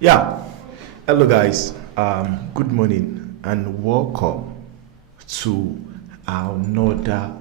Yeah, hello guys. Good morning and welcome to another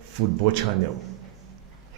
football channel.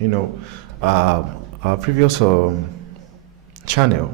You know, our previous channel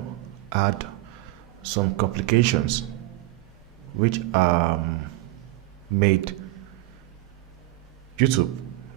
had some complications which made YouTube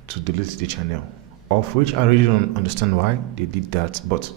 to delete the channel, of which I really don't understand why they did that, but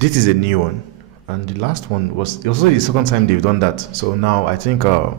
this is a new one, and the last one was also the second time they've done that. So now I think I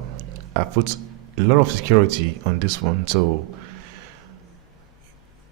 put a lot of security on this one. So,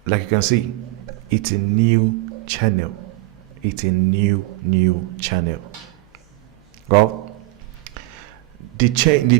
like you can see, it's a new channel. It's a new channel. Well, the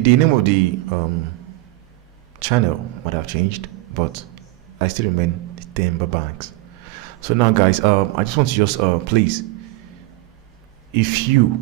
name of the channel might have changed, but I still remain Temba Banks. So now, guys, I just want to just please, if you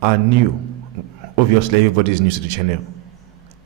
are new, obviously everybody is new to the channel.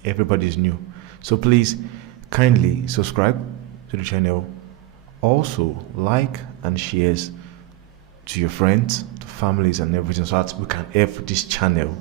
Everybody is new, so please kindly subscribe to the channel. Also, like and shares to your friends, to families, and everything, so that we can help this channel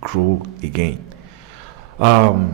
grow again. Like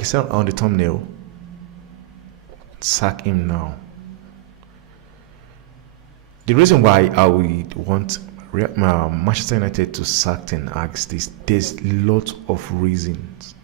I said on the thumbnail, sack him now. The reason why I would want Manchester United to sack Ten Hag is there's lot of reasons.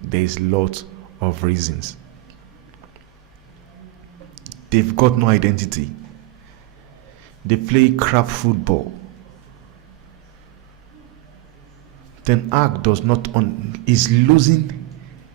There's lot of reasons. They've got no identity. They play crap football. Ten Hag does not is losing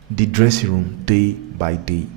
the dressing room day by day.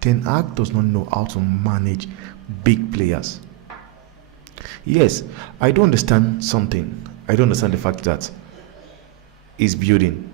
Ten Hag does not know how to manage big players. Yes, I do understand something. I don't understand the fact that he's building.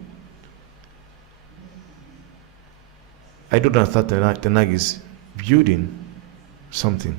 I don't understand Ten Hag is building something,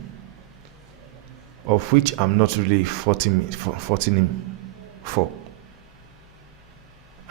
of which I'm not really faulting him for.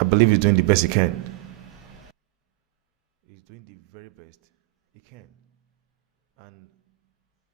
I believe he's doing the best he can. He's doing the very best he can, and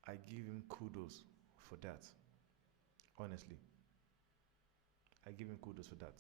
I give him kudos for that. Honestly, I give him kudos for that,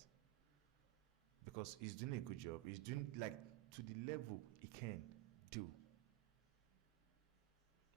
because he's doing a good job. He's doing like to the level he can do.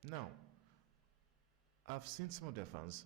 Now, I've seen some of their fans,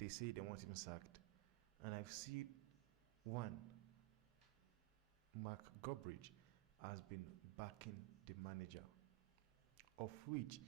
they say they want him sacked, and I've seen one, Mark Gobridge, has been backing the manager, of which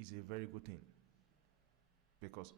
is a very good thing, because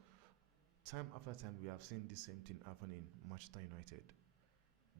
time after time we have seen the same thing happen in Manchester United.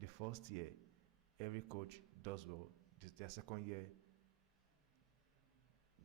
The first year, every coach does well. Their second year,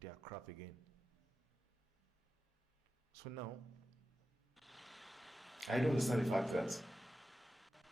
they are crap again. So now, I don't understand the fact that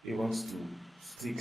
he wants to stick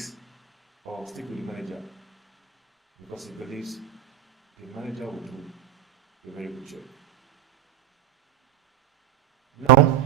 with the manager, because he believes the manager will do a very good job. Now,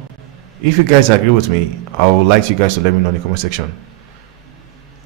if you guys agree with me, I would like you guys to let me know in the comment section.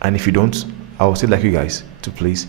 And if you don't, I would still like you guys to please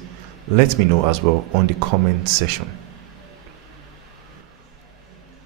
let me know as well on the comment section.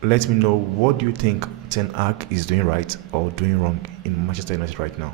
Let me know, what do you think Ten Hag is doing right or doing wrong in Manchester United right now.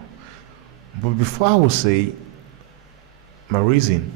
But before I will say my reason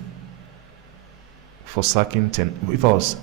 for sacking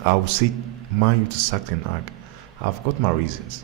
I would say Man U to sack Ten Hag. I've got my reasons.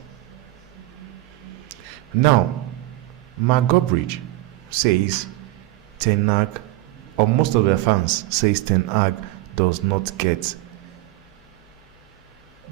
Now, Mark Gobridge says Ten Hag, or most of their fans says Ten Hag does not get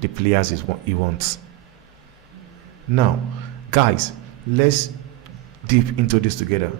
the players he wants. Now, guys, let's deep into this together,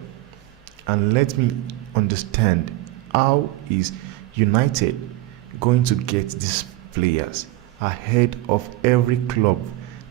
and let me understand, how is United going to get these players ahead of every club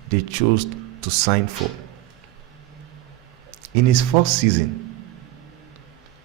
they chose to sign for? In his first season,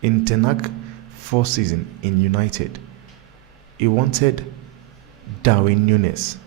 in Ten Hag's first season in United, he wanted Darwin Núñez.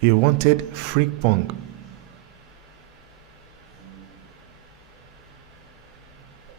He wanted Frimpong.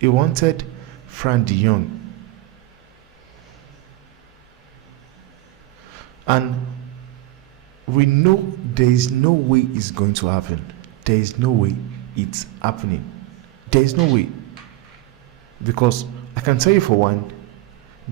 He wanted Frank de Jong. And we know there is no way it's going to happen. There is no way it's happening. There is no way. Because I can tell you for one,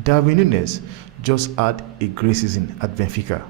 Darwin Núñez just had a great season at Benfica.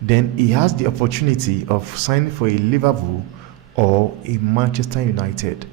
Then he has the opportunity of signing for a Liverpool or a Manchester United.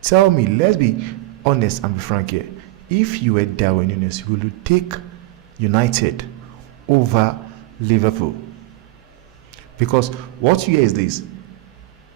Tell me, let's be honest and be frank here. If you were Darwin Núñez, will you take United over Liverpool? Because what you hear is this: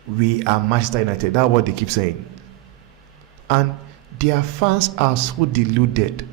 we are Manchester United. That's what they keep saying. And their fans are so deluded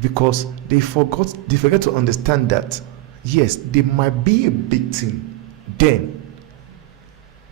because they forget to understand that yes, they might be a big team. Then,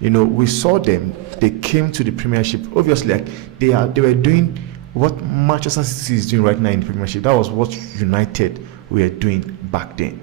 we saw them. They came to the Premiership. Obviously, like they were doing what Manchester City is doing right now in the Premiership. That was what United were doing back then.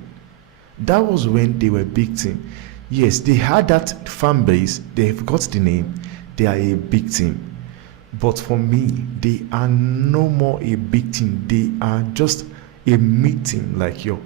That was when they were a big team. Yes, they had that fan base. They've got the name. They are a big team. But for me, they are no more a big team. They are just a mid team like your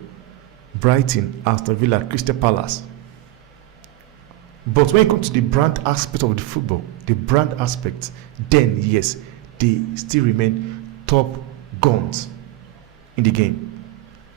Brighton, Aston Villa, Crystal Palace. But when it comes to the brand aspect of the football, the brand aspect, then yes, they still remain top guns in the game.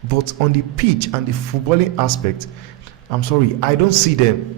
But on the pitch and the footballing aspect, I'm sorry, I don't see them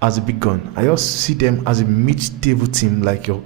as a big gun. I just see them as a mid-table team like your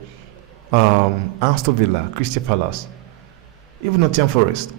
Aston Villa, Crystal Palace, even Nottingham Forest.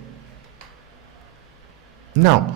Now,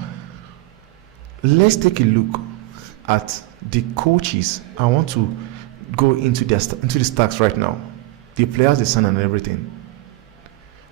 let's take a look at the coaches. I want to go into the stacks right now, the players they signed and everything.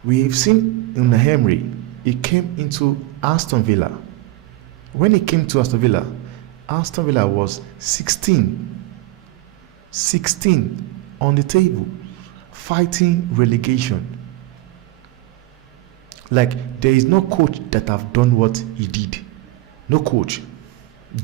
We've seen Unai Emery. He came into Aston Villa. When he came to Aston Villa was 16 on the table, fighting relegation. Like, there is no coach that have done what he did. No coach. He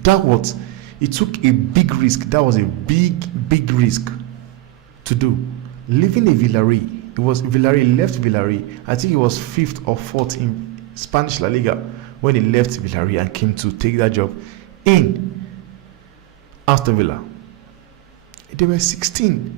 took a big risk. That was a big risk to do. Leaving a Villarreal. He left Villarreal. I think he was 5th or 4th in Spanish La Liga when he left Villarreal and came to take that job in Aston Villa. They were 16.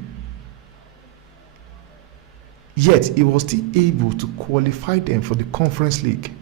Yet he was still able to qualify them for the Conference League.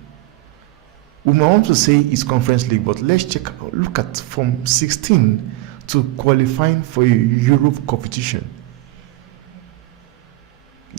We might want to say it's Conference League, but let's look at from 16 to qualifying for a Europe competition.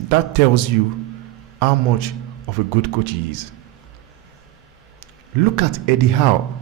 That tells you how much of a good coach he is. Look at Eddie Howe.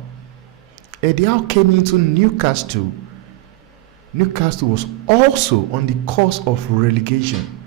Eddie Howe came into Newcastle. Newcastle was also on the course of relegation.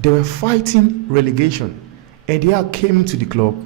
They were fighting relegation. Eddie Howe came into the club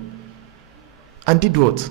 and did what?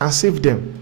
And saved them.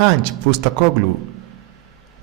Ange Postecoglou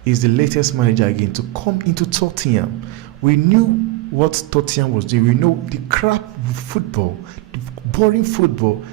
is the latest manager again to come into Tottenham. We knew what Tottenham was doing. We know the crap football, the boring football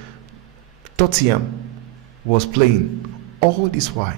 Tottenham was playing all this while.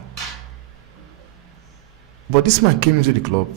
But this man came into the club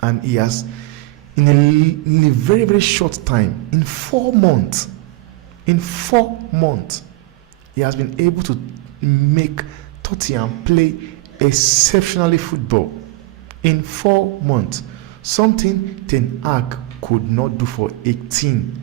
and he has, in a very, very short time, in 4 months, he has been able to make Tottenham play exceptionally football. In 4 months, something Ten Hag could not do for 18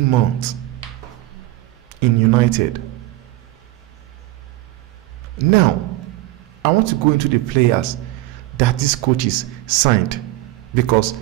months in United. Now, I want to go into the players that these coaches signed, because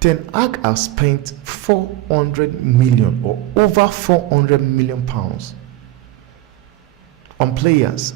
Ten Hag has spent 400 million or over 400 million pounds on players,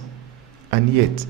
and yet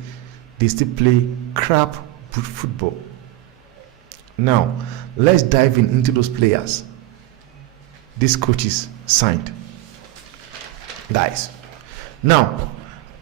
they still play crap football. Now, let's dive into those players these coaches signed, guys. Now,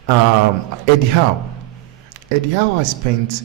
Eddie Howe has spent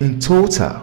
in total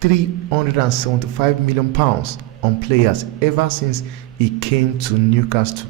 375 million pounds on players ever since he came to Newcastle.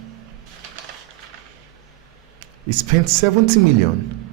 He spent 70 million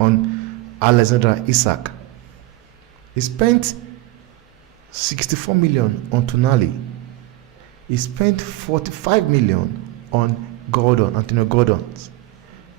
on Alexander Isak. He spent 64 million on Tonali. He spent 45 million on Antonio Gordon.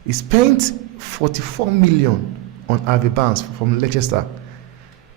He spent 44 million on Harvey Barnes from Leicester.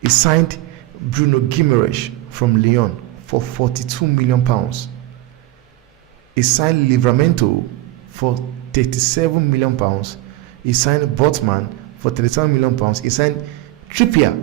He signed Bruno Guimaraes from Lyon for 42 million pounds. He signed Livramento for 37 million pounds. He signed Botman for 37 million pounds. He signed Trippier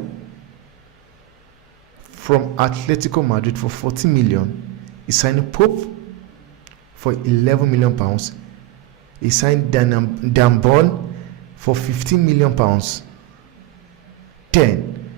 from Atletico Madrid for 40 million. He signed Pope for 11 million pounds. He signed Dan Burn for 15 million pounds. Then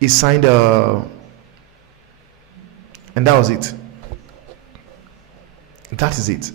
he signed and that was it. That is it.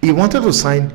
He wanted to sign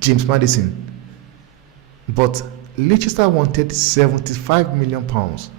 James Maddison, but Leicester wanted 75 million pounds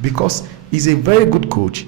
because he's a very good coach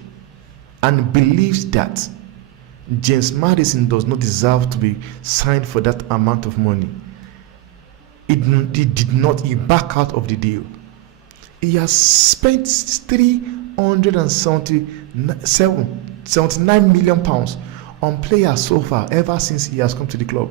and believes that James Maddison does not deserve to be signed for that amount of money. He backed out of the deal. He has spent 379 million pounds on players so far ever since he has come to the club.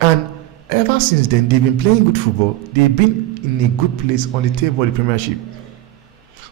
And ever since then, they've been playing good football. They've been in a good place on the table of the Premiership.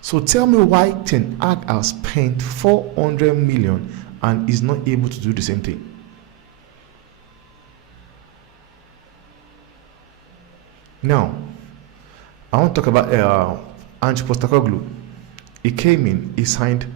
So tell me why Ten Hag has spent 400 million and is not able to do the same thing. Now, I want to talk about Ange Postecoglou. He came in, he signed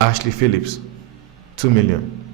Ashley Phillips, 2 million.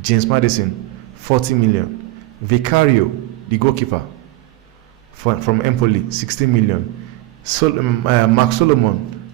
James Maddison, 40 million. Vicario, the goalkeeper, from Empoli, 16 million. Mark Solomon,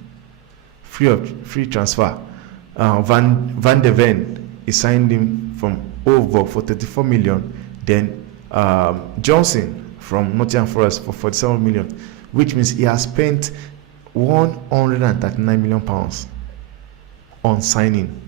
free transfer. Van de Ven, he signed him from Overberg for 34 million. Then Johnson from Nottingham Forest for 47 million, which means he has spent 139 million pounds on signing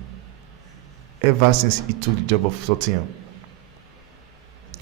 ever since he took the job of Tottenham.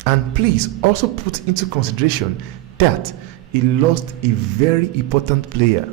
And please also put into consideration that he lost a very important player,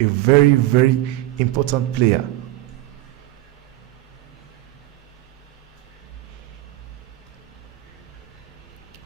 a very, very important player.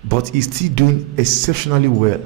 But he's still doing exceptionally well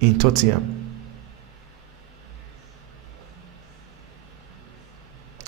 in Tottenham.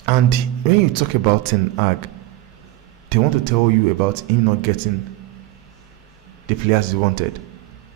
And when you talk about Ten Hag, they want to tell you about him not getting the players he wanted.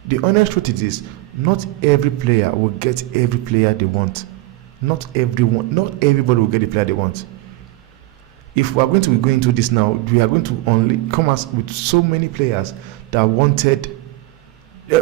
The honest truth is, not every player will get every player they want. Not everybody will get the player they want. If we are going to be going into this now, we are going to only come up with so many players that wanted,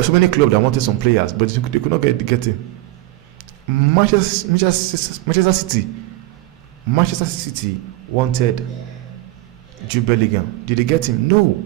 so many clubs that wanted some players, but they could not get him. Manchester City wanted Jude Bellingham. Did they get him? No.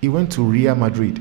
He went to Real Madrid.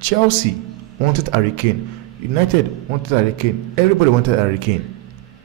Chelsea wanted Harry Kane. United wanted Harry Kane. Everybody wanted Harry Kane.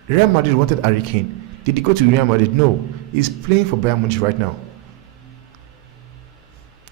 Real Madrid wanted Harry Kane. Did he go to Real Madrid? No. He's playing for Bayern Munich right now.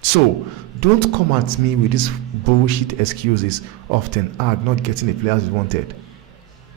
So, don't come at me with these bullshit excuses of Ten Hag not getting the players he wanted.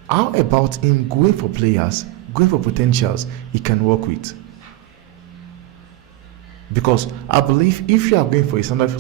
How about him going for players, going for potentials he can work with? Because I believe if you are going for a standard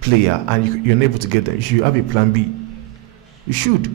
player and you're unable to get them, you should have a plan B. You should.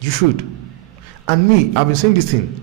You should. And me, I've been saying this thing.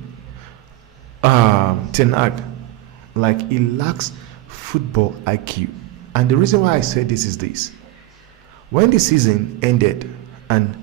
Ten Hag, like, he lacks football IQ. And the reason why I said this is this. When the season ended and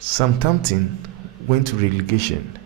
Southampton went to relegation,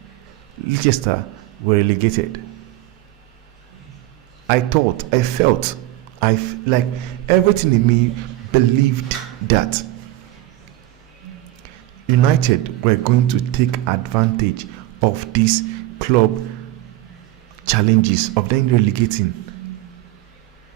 Leicester were relegated, like everything in me believed that United were going to take advantage of these club challenges of them relegating.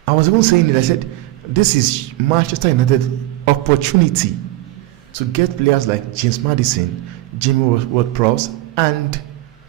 I was even saying it, I said, this is Manchester United opportunity to get players like James Maddison, Jamie Ward-Prowse, and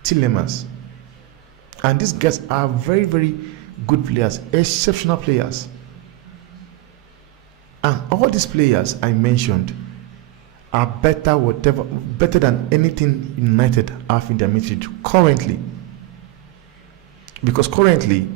Tielemans. And these guys are very, very good players, exceptional players. And all these players I mentioned are better than anything United have in their midfield currently. Because currently,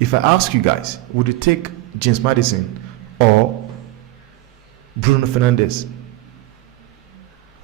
if I ask you guys, would you take James Maddison or Bruno Fernandes?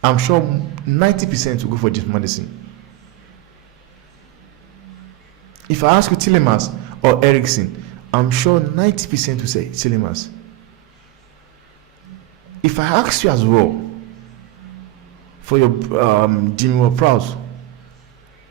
I'm sure 90% will go for James Maddison. If I ask you Tielemans or Eriksen, I'm sure 90% will say Tielemans. If I ask you as well for your Jimmy Ward-Prowse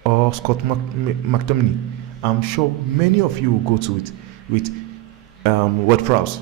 or Scott McTominay, I'm sure many of you will go to it with Ward-Prowse.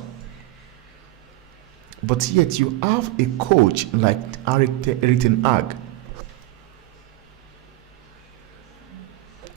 But yet you have a coach like Erik Ten Hag.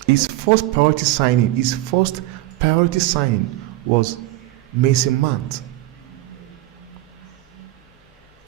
His first priority signing was Mason Mount.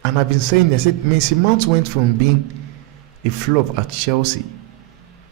And I've been saying, I said Mason Mount went from being a flop at Chelsea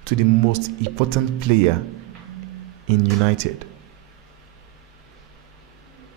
to the most important player in United.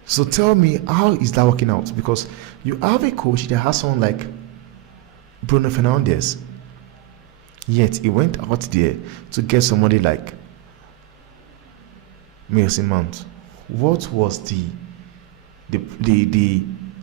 So tell me, how is that working out? Because you have a coach that has someone like Bruno Fernandes, yet he went out there to get somebody like Mason Mount. What was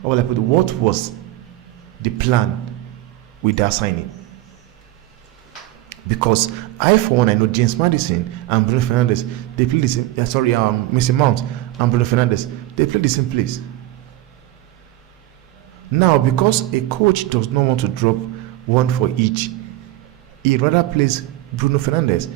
what was the plan with that signing? Because I, for one, I know James Maddison and Bruno Fernandes, they play the same. Mason Mount and Bruno Fernandes, they play the same place. Now, because a coach does not want to drop one for each, he rather plays Bruno Fernandes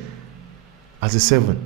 as a 7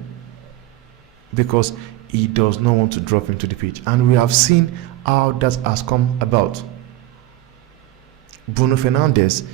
because he does not want to drop him to the pitch. And we have seen how that has come about. Bruno Fernandes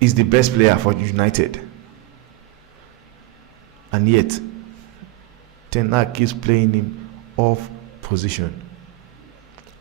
is the best player for United, and yet Ten Hag keeps playing him off position.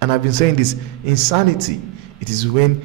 And I've been saying this, insanity, it is when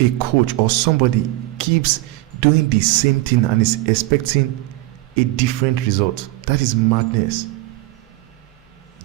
a coach or somebody keeps doing the same thing and is expecting a different result. That is madness.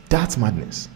That's madness.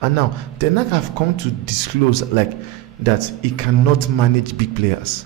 And now Ten Hag have come to disclose like that he cannot manage big players.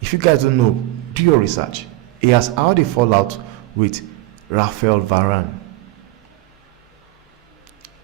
If you guys don't know, do your research. He has had a fallout with Raphael Varane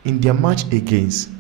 in their match against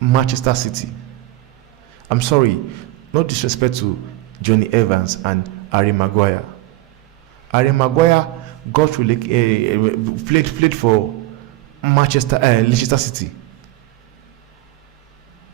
Manchester City. I'm sorry, no disrespect to Johnny Evans and Harry Maguire. Harry Maguire got played for Leicester City.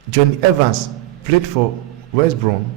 Johnny Evans played for West Brom,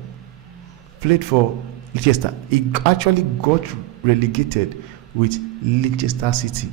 played for Leicester. He actually got relegated with Leicester City.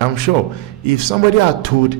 I'm sure if somebody had told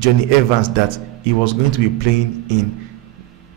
Johnny Evans that he was going to be playing in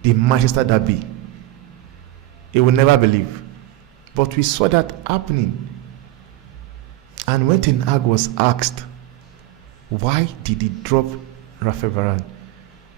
the Manchester Derby, he would never believe. But we saw that happening. And when Ten Hag was asked, why did he drop Raphael Varane?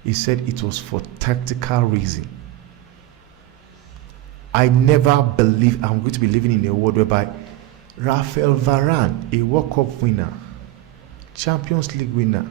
He said it was for tactical reason. I never believe I'm going to be living in a world whereby Raphael Varane, a World Cup winner, Champions League winner,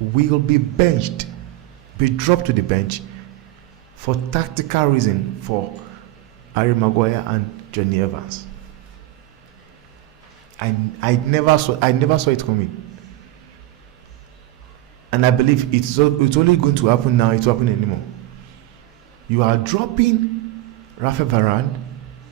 will be benched, be dropped to the bench for tactical reason for Harry Maguire and Johnny Evans. I never saw it coming. And I believe it's only going to happen now. It's not happening anymore. You are dropping Raphael Varane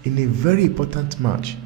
in a very important match.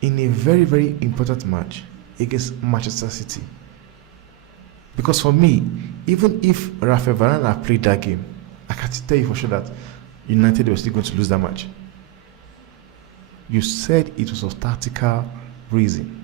In a very, very important match against Manchester City. Because for me, even if Raphael Varane had played that game, I can tell you for sure that United were still going to lose that match. You said it was of tactical reason.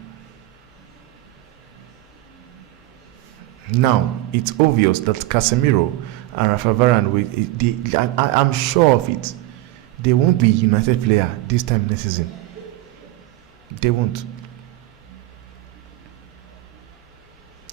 Now, it's obvious that Casemiro and Raphael Varane, I'm sure of it, they won't be United player this time next season. They won't.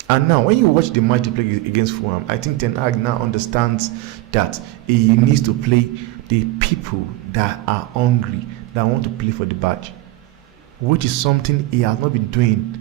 And now, when you watch the match they play against Fulham, I think Ten Hag now understands that he needs to play the people that are hungry, that want to play for the badge, which is something he has not been doing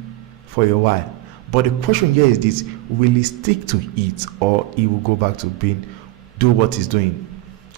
for a while. But the question here is this: will he stick to it, or he will go back to do what he's doing?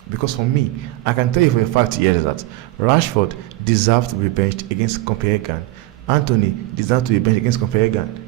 Because for me, I can tell you for a fact here that Rashford deserved to be benched against Copenhagen. Anthony deserved to be benched against Copenhagen.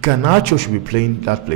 Garnacho should be playing that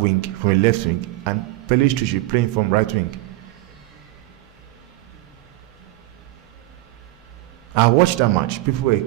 wing from a left wing, and Pelistri should be playing from right wing. I watched that match. People were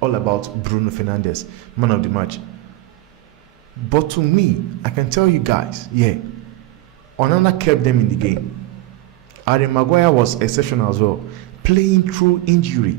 all about Bruno Fernandes, man of the match. But to me, I can tell you guys, Onana kept them in the game. Harry Maguire was exceptional as well, playing through injury.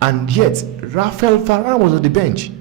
And yet, Rafael Varane was on the bench.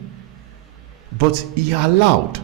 But he allowed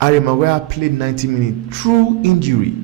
Harry Maguire played 90 minutes through injury.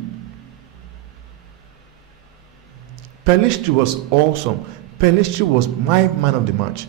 Pelistri was awesome. Pelistri was my man of the match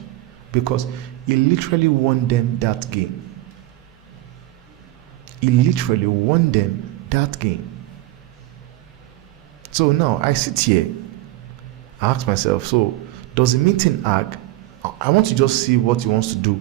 because he literally won them that game. So now I sit here, I ask myself, so does it mean Ten Hag? I want to just see what he wants to do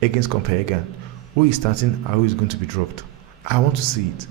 against Copenhagen. Who is starting and who is going to be dropped? I want to see it.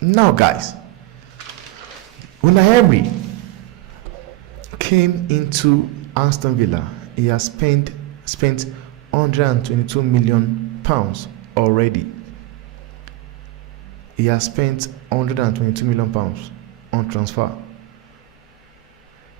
Now, guys, Unai Emery came into Aston Villa. He has spent 122 million pounds already. He has spent 122 million pounds on transfer.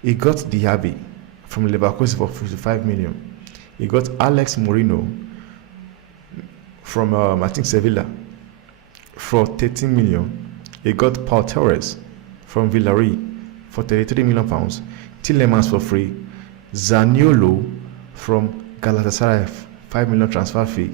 He got Diaby from Leverkusen for 55 million. He got Alex Moreno from I think Sevilla for 13 million. He got Paul Torres from Villarreal for 33 million pounds. Tillemans for free. Zaniolo from Galatasaray, 5 million transfer fee.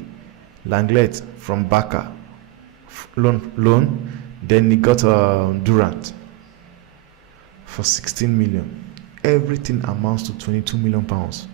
Langlet from Barca, loan. Then he got Durant for 16 million. Everything amounts to 22 million pounds.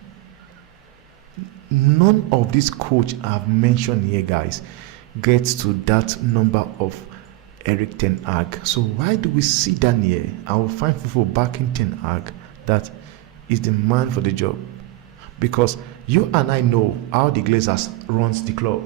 None of these coach I've mentioned here, guys, gets to that number of Erik Ten Hag. So why do we see that here? I will find people backing Ten Hag that is the man for the job, because you and I know how the Glazers runs the club.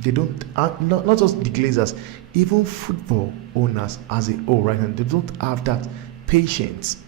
They don't, not just the Glazers, even football owners as a whole right now, they don't have that patience.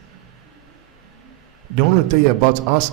They want to tell you about us.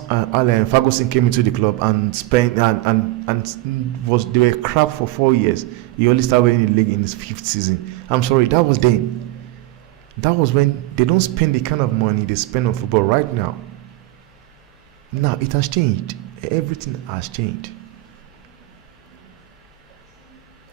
Ferguson came into the club and spent they were crap for 4 years. He only started winning the league in his 5th season. I'm sorry, that was then. That was when they don't spend the kind of money they spend on football right now. Now it has changed. Everything has changed.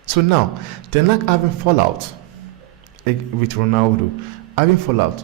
So now, they're not having fallout with Ronaldo, having fallout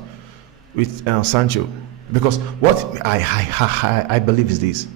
with Sancho. Because what I believe is this,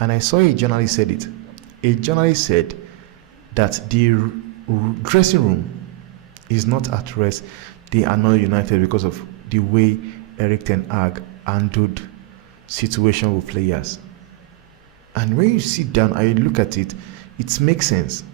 and I saw a journalist said it. A journalist said that the dressing room is not at rest. They are not united because of the way Erik Ten Hag handled situation with players. And when you sit down and you look at it, it makes sense.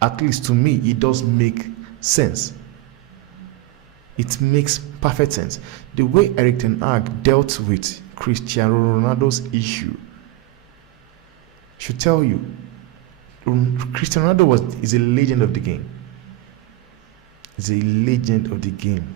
At least to me, it does make sense. It makes perfect sense. The way Erik Ten Hag dealt with Cristiano Ronaldo's issue should tell you, Cristiano Ronaldo is a legend of the game. He's a legend of the game.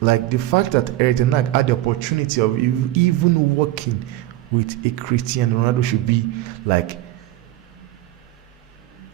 Like the fact that Erik Ten Hag had the opportunity of even working with a Cristiano Ronaldo should be like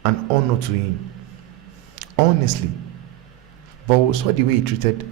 an honor to him. Honestly. But we saw the way he treated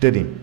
him.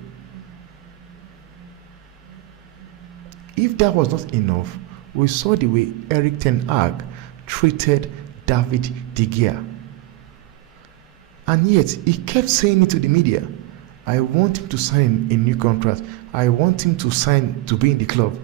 If that was not enough, we saw the way Erik Ten Hag treated David DEGEA. And yet, he kept saying it to the media. I want him to sign a new contract. I want him to sign to be in the club.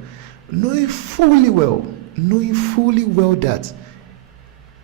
Knowing fully well that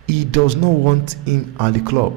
he does not want him at the club.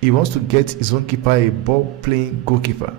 He wants to get his own keeper, a ball-playing goalkeeper.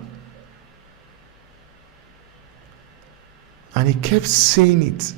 And he kept saying it.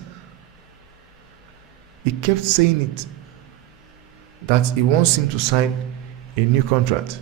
That he wants him to sign a new contract.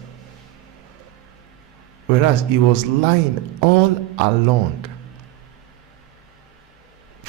Whereas he was lying all along.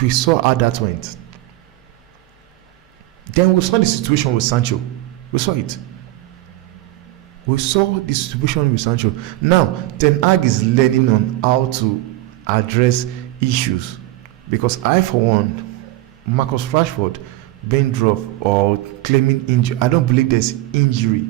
We saw how that went. Then we saw the situation with Sancho. We saw it. We saw the situation with Sancho. Now, Ten Hag is learning on how to address issues. Because I, for one, Marcus Rashford being dropped or claiming injury, I don't believe there's injury.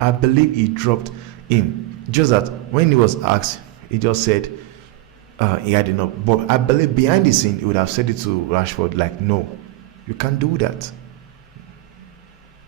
I believe he dropped him. Just that when he was asked, he just said he had enough. But I believe behind the scene, he would have said it to Rashford, like, no, you can't do that.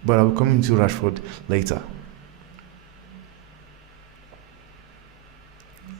But I will come into Rashford later.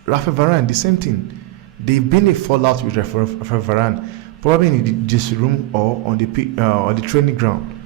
Rafa Varane, the same thing. They've been a fallout with Rafa Varane, probably in the dressing room or on the training ground,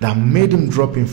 that made him drop him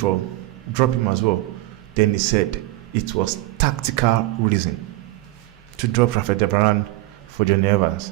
as well. Then he said it was tactical reason to drop Rafa Varane for Johnny Evans.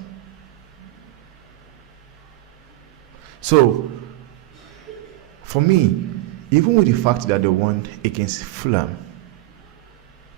So, for me, even with the fact that they won against Fulham,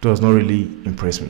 does not really impress me,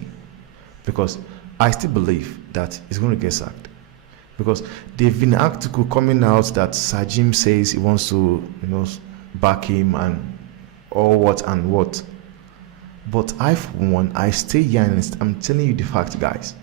because I still believe that he's going to get sacked. Because they've been article coming out that Sajim says he wants to, back him and all what and what. But I, for one, I stay here and I'm telling you the fact, guys.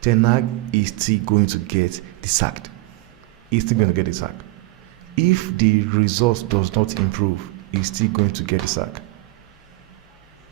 Ten Hag is still going to get the sacked. He's still going to get the sack. If the result does not improve, he's still going to get the sack.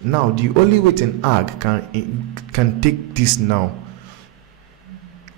Now, the only way Ten Hag can take this now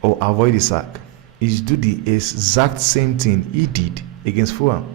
or avoid the sack is do the exact same thing he did against Fulham.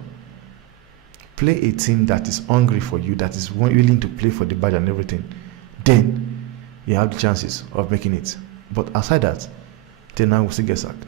Play a team that is hungry for you, that is willing to play for the badge and everything. Then you have the chances of making it. But aside that, Ten Hag will still get sacked.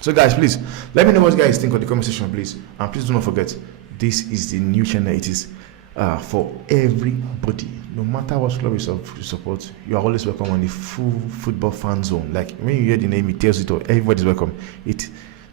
So guys, please let me know what you guys think on the comment section, please. And please do not forget, this is the new channel. It is for everybody, no matter what club you support. You are always welcome on the full football fan zone. Like when you hear the name, it tells you to everybody's welcome. It's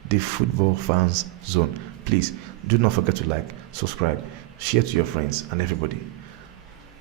the football fans zone. Please do not forget to like, subscribe, share to your friends and everybody.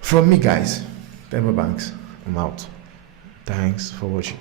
From me, guys, Denver Banks, I'm out. Thanks for watching.